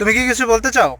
তুমি কি কিছু বলতে চাও?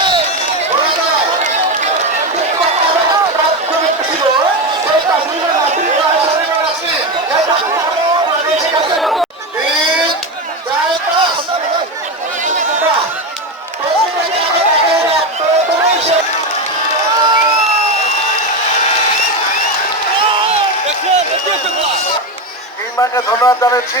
নির্মাণকে ধন্যবাদ জানাচ্ছি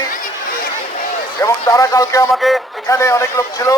এবং তারা কালকে আমাকে এখানে অনেক লোক ছিল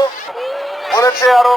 বলেছে আরো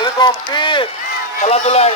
এরকম খেলাধুলায়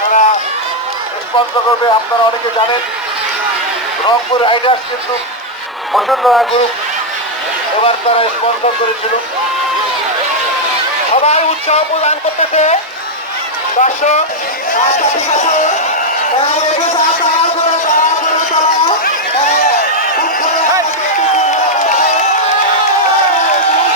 তারা স্পন্সর করবে। আপনারা অনেকে জানেন রংপুর রাইডার্স কিন্তু বসুন্ধরা গ্রুপ এবার তারা স্পন্সর করেছিল। সবাই উৎসাহ প্রদান করতেছে দর্শক।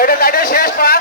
এটা শেষ পাক।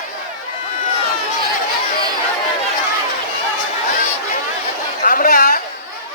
আমরা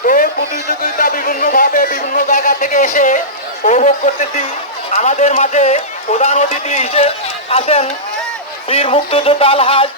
দৌড় প্রতিযোগিতা বিভিন্নভাবে বিভিন্ন জায়গা থেকে এসে উপভোগ করতেছি। আমাদের মাঝে প্রধান অতিথি হিসেবে আছেন বীর মুক্তিযোদ্ধা আলহাজ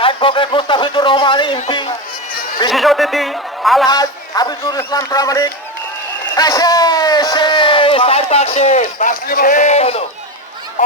অ্যাডভোকেট মুস্তাফিজুর রহমান এমপি, বিশেষ অতিথি আলহাজ হাফিজুল ইসলাম প্রামাণিক।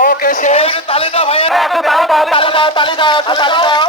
ওকে শেষ। তালি দাও ভাইয়া, একটু তালি দাও, তালি দাও, তালি দাও, একটু তালি দাও,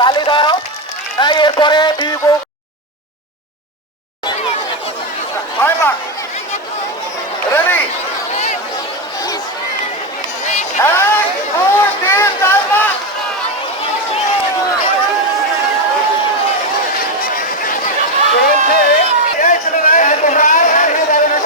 তালি দাও। এরপরে রেডি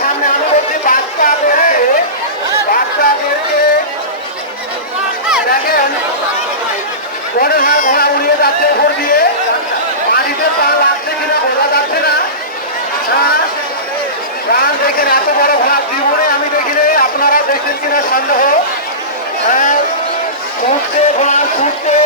সামনে আমি বলছি বাচ্চাদেরকে দেখেন মনে হয় ঘোড়া উড়িয়ে যাচ্ছে উপর দিয়ে, মাটিতে পা লাগছে কিনা বোঝা যাচ্ছে না। গান দেখেন এত বড় ঘোড়া জীবনে আমি দেখিনি, আপনারা দেখছেন কিনা সন্দেহ। ছুটতে ঘোড়া ছুটতে,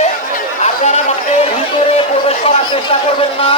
আপনারা মাঠের ভিতরে প্রবেশ করার চেষ্টা করবেন না।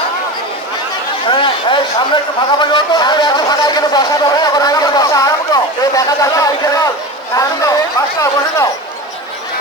সামনে একটু ফাঁকা পাই হতো, একটু ফাঁকা এখানে বসা দেবে, এখন এখানে বসা দেখা যাচ্ছে বসে দাও,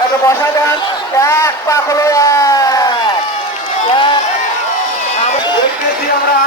একটু বসা দেন। এক পাক হলো দেখতেছি আমরা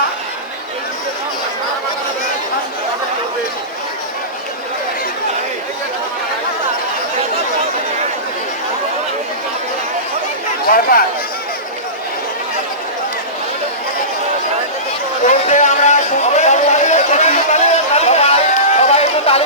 সবাই একটু তালি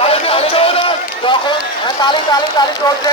যখন তালি তালি তালি চলছে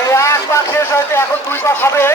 এই এক পাক শেষ হয়েছে, এখন দুই পাক হবে।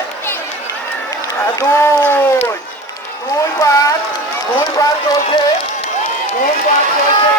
দুই পাক চলছে, দুই পাক চলছে।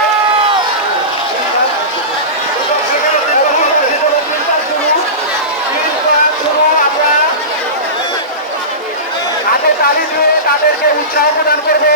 তালি দিয়ে তাদেরকে উৎসাহ প্রদান করবে।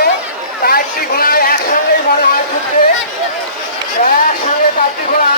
চারটি ঘোড়া একসঙ্গেই মনে হয় ছুটছে, একসঙ্গে চারটি ঘোড়া।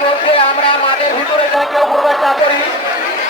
চলছে, আমরা মাঠের ভিতরে যেন কেউ প্রবেশ না করি,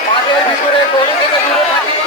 মাঠের ভিতরে গলি থেকে দূরে থাকি।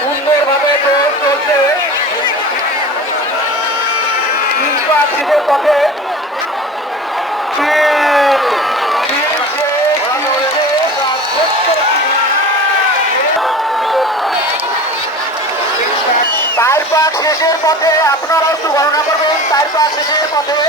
সুন্দরভাবে দৌড় চলছে শীতের পথে। চার পাক শেষের পথে, আপনারা একটু গণনা করবেন। চার পাক শেষের পথে,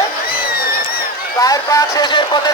চার পাক শেষের পথে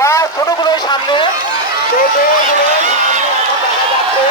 বা ছোটগুলোই সামনে দেখা যাচ্ছে।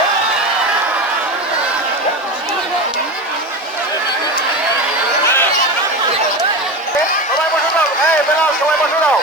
সবাই বসে দাও, বেরাও, সবাই বসে দাও,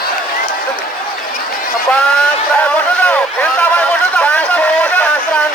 বসে দাও, বসে দাও, বসে দাও, পাঁচ রান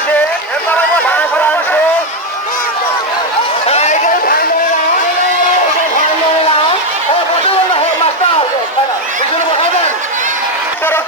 শেষ।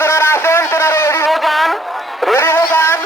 তেনারা আসেন, তেনারা রেডি হয়ে যান, রেডি হয়ে যান।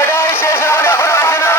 এটাই শেষ, এখন আসে না,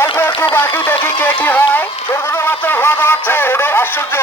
অল্প একটু বাকি, দেখি কে কি হয়। ছোট ছোট বাচ্চা খাওয়া দাওয়াচ্ছে, এটাই আশ্চর্য।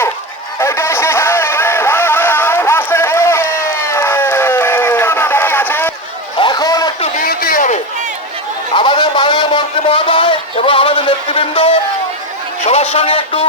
এটাই শেষ আছে, এখন একটু বিরতি হবে। আমাদের মাননীয় মন্ত্রী মহোদয় এবং আমাদের নেতৃবৃন্দ সবার সঙ্গে একটু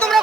তোমরা